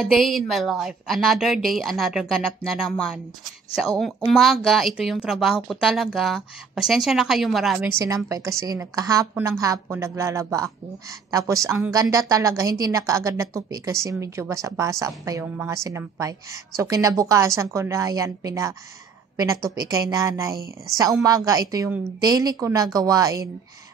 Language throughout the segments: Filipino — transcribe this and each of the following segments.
A day in my life, another day, another ganap na naman. Sa umaga, ito yung trabaho ko talaga. Pasensya na kayo, maraming sinampay kasi nagkahapon ng hapon naglalaba ako. Tapos ang ganda talaga, hindi na kaagad natupi kasi medyo basa-basa pa yung mga sinampay. So kinabukasan ko na yan pinatupi kay nanay. Sa umaga, ito yung daily ko na gawain,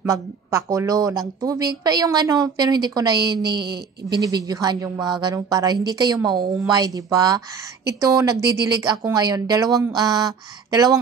magpakulo ng tubig pa yung ano, pero hindi ko na binibidyuhan yung mga ganun para hindi kayo mauumay, di ba? Ito nagdidilig ako ngayon, dalawang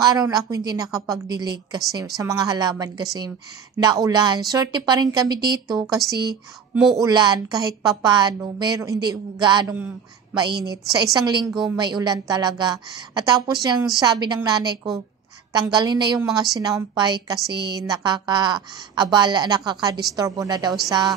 araw na ako hindi nakapagdilig kasi sa mga halaman kasi naulan. Swerte pa rin kami dito kasi muulan kahit papano, hindi gaanong mainit. Sa isang linggo may ulan talaga. At tapos yung sabi ng nanay ko, tanggalin na yung mga sinampay kasi nakakadisturbo na daw sa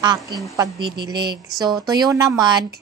aking pagdidilig. So, tuyo naman,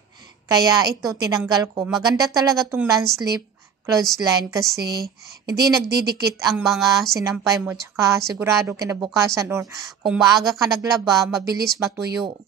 kaya ito tinanggal ko. Maganda talaga tong non-slip clothesline kasi hindi nagdidikit ang mga sinampay mo, tsaka sigurado kinabukasan or kung maaga ka naglaba, mabilis matuyo.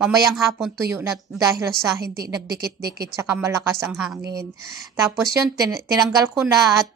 Mamayang hapon tuyo na dahil sa hindi nagdikit-dikit tsaka malakas ang hangin. Tapos yun, tinanggal ko na at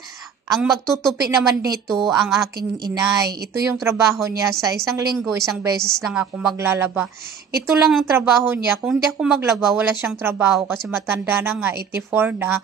ang magtutupi naman nito ang aking inay. Ito yung trabaho niya sa isang linggo, isang beses lang ako maglalaba. Ito lang ang trabaho niya. Kung hindi ako maglaba, wala siyang trabaho kasi matanda na nga, 84 na.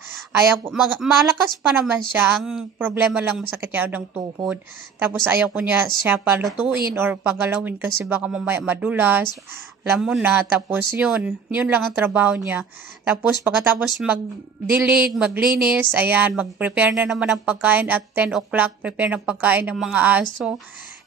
Malakas pa naman siya. Ang problema lang masakit niya ng tuhod. Tapos ayaw ko niya siya palutuin or pagalawin kasi baka mamaya madulas. Alam mo na, tapos yun lang ang trabaho niya. Tapos pagkatapos magdilig, maglinis, ayan, mag-prepare na naman ng pagkain at 10 o'clock, prepare ng pagkain ng mga aso.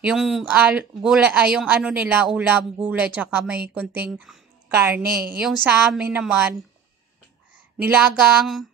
Yung gulay, yung ano nila, ulam, gulay, tsaka may kunting karne. Yung sa amin naman, nilagang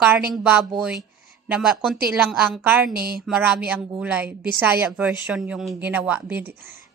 karning baboy, na konti lang ang karne, marami ang gulay. Bisaya version yung ginawa.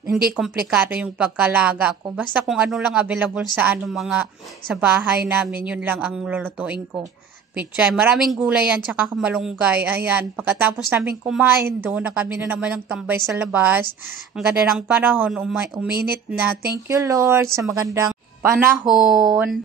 Hindi komplikado yung pagkalaga ko. Basta kung ano lang available sa sa bahay namin, yun lang ang lulutuin ko. Pichay. Maraming gulay yan, tsaka malunggay. Ayan, pagkatapos namin kumain doon, na kami na naman ng tambay sa labas. Ang ganda ng panahon, uminit na. Thank you Lord sa magandang panahon.